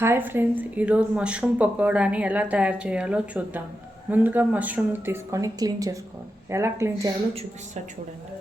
Hi friends, ఈరోజు mushroom పకోడాని ఎలా తయారు చేయాలో చూద్దాం. ముందుగా మష్రూమ్ తీసుకొని క్లీన్ చేసుకోవాలి. ఎలా క్లీన్ చేయాలో చూపిస్తా చూడండి.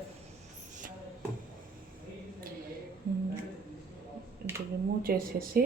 ఇది రిమూవ్ చేసేసి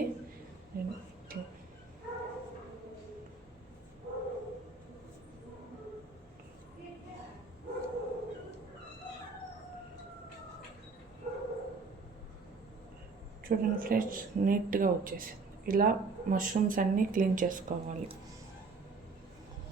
చూడండి ఫ్రెండ్స్, నీట్గా వచ్చేసింది. ఇలా మష్రూమ్స్ అన్నీ క్లీన్ చేసుకోవాలి.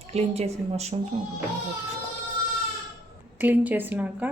క్లీన్ చేసిన మష్రూమ్స్ క్లీన్ చేసినాక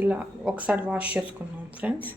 ఇలా ఒకసారి వాష్ చేసుకున్నాం ఫ్రెండ్స్.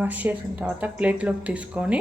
వాష్ చేసిన తర్వాత ప్లేట్లోకి తీసుకొని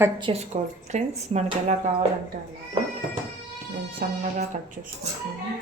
కట్ చేసుకోవాలి ఫ్రెండ్స్. మనకు ఎలా కావాలంటే అలాగా నేను సన్నగా కట్ చేసుకుంటున్నాను.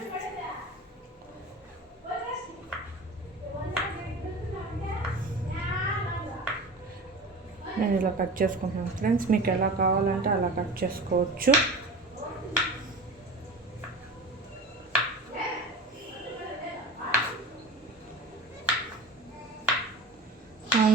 నేను ఇలా కట్ చేసుకుంటున్నాను ఫ్రెండ్స్. మీకు ఎలా కావాలంటే అలా కట్ చేసుకోవచ్చు.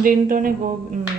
దీంతోనే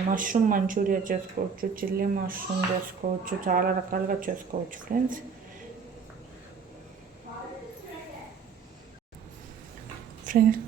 మష్రూమ్ మంచూరియా చేసుకోవచ్చు, చిల్లీ మష్రూమ్ చేసుకోవచ్చు, చాలా రకాలుగా చేసుకోవచ్చు ఫ్రెండ్స్.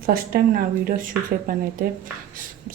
ఫస్ట్ టైం నా వీడియోస్ చూసే పని అయితే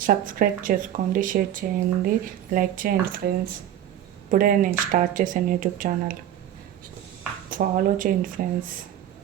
సబ్స్క్రైబ్ చేసుకోండి, షేర్ చేయండి, లైక్ చేయండి ఫ్రెండ్స్. ఇప్పుడే నేను స్టార్ట్ చేశాను యూట్యూబ్ ఛానల్. ఫాలో చేయండి ఫ్రెండ్స్,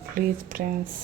ప్లీజ్ ఫ్రెండ్స్,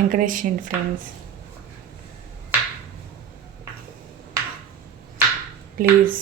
ఎంకరేజ్ చేయండి ఫ్రెండ్స్, ప్లీజ్.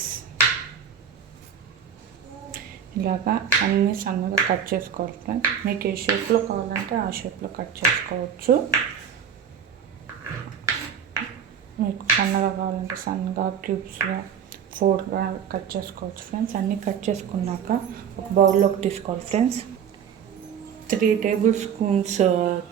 ఇలాగా అన్నీ సన్నగా కట్ చేసుకోవాలి ఫ్రెండ్స్. మీకు ఏ షేప్లో కావాలంటే ఆ షేప్లో కట్ చేసుకోవచ్చు. మీకు సన్నగా కావాలంటే సన్నగా, క్యూబ్స్గా, ఫోర్గా కట్ చేసుకోవచ్చు ఫ్రెండ్స్. అన్నీ కట్ చేసుకున్నాక ఒక బౌల్లోకి తీసుకోవాలి ఫ్రెండ్స్. 3 టేబుల్ స్పూన్స్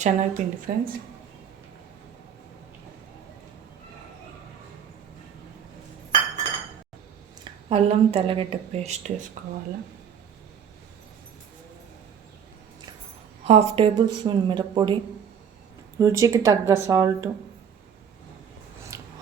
శనగపిండి ఫ్రెండ్స్, అల్లం తెల్లగడ్డ పేస్ట్ వేసుకోవాలి, 1/2 టేబుల్ స్పూన్ మిరప్పొడి, రుచికి తగ్గ సాల్ట్,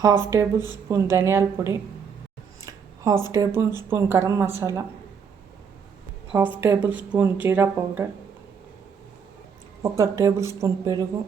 1/2 టేబుల్ స్పూన్ ధనియాల పొడి, 1/2 tablespoon garam masala, 1/2 tablespoon జీరా పౌడర్, 1 టేబుల్ స్పూన్ పెరుగు,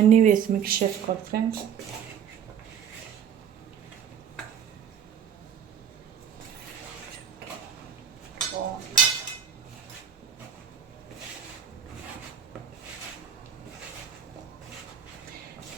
అన్నీ వేసి మిక్స్ చేసుకోవాలి ఫ్రెండ్స్.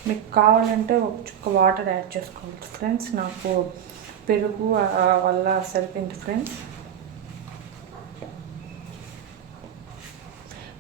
మీకు కావాలంటే ఒక చుక్క వాటర్ యాడ్ చేసుకోవాలి ఫ్రెండ్స్. నాకు పెరుగు వల్ల సరిపోయింది ఫ్రెండ్స్.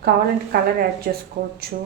కావాలంటే కలర్ యాడ్ చేసుకోవచ్చు.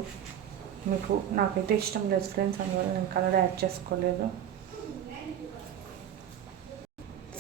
నాకైతే ఇష్టం లేదు ఫ్రెండ్స్, అందువల్ల నేను కలర్ యాడ్ చేసుకోలేదు.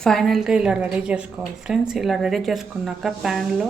ఫైనల్గా ఇలా రెడీ చేసుకోవాలి ఫ్రెండ్స్. ఇలా రెడీ చేసుకున్నాక ప్యాన్లో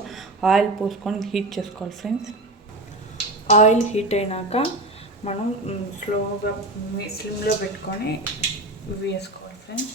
ఆయిల్ పోసుకొని హీట్ చేసుకోవాలి ఫ్రెండ్స్. ఆయిల్ హీట్ అయినాక మనం స్లోగా స్లిమ్లో పెట్టుకొని వేసుకోవాలి ఫ్రెండ్స్.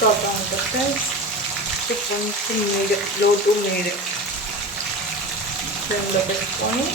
స్టవ్ ఆన్ చేస్తే కొంచెం మీడియం, లో టు మీడియం ఫ్లేమ్లో పెట్టుకొని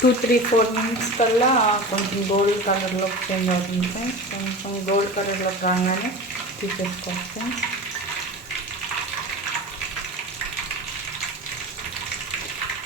2-3-4 మినిట్స్ కల్లా కొంచెం గోల్డ్ కలర్లో చేంజ్ అవుతుంది ఫ్రెండ్స్. కొంచెం గోల్డ్ కలర్లో రాగానే తీసేసుకోవాలి ఫ్రెండ్స్.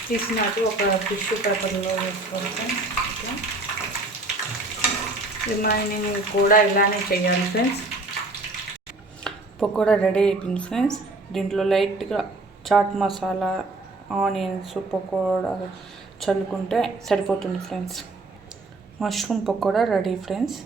తీసినట్టు ఒక టిష్యూ పేపర్లో వేసుకోవాలి ఫ్రెండ్స్. రిమైనింగ్ కూడా ఇలానే చేయాలి ఫ్రెండ్స్. పకోడా రెడీ అయిపోయింది ఫ్రెండ్స్. దీంట్లో లైట్గా చాట్ మసాలా, ఆనియన్స్, పకోడా చల్లుకుంటే సరిపోతుంది friends. Mushroom pakoda ready friends.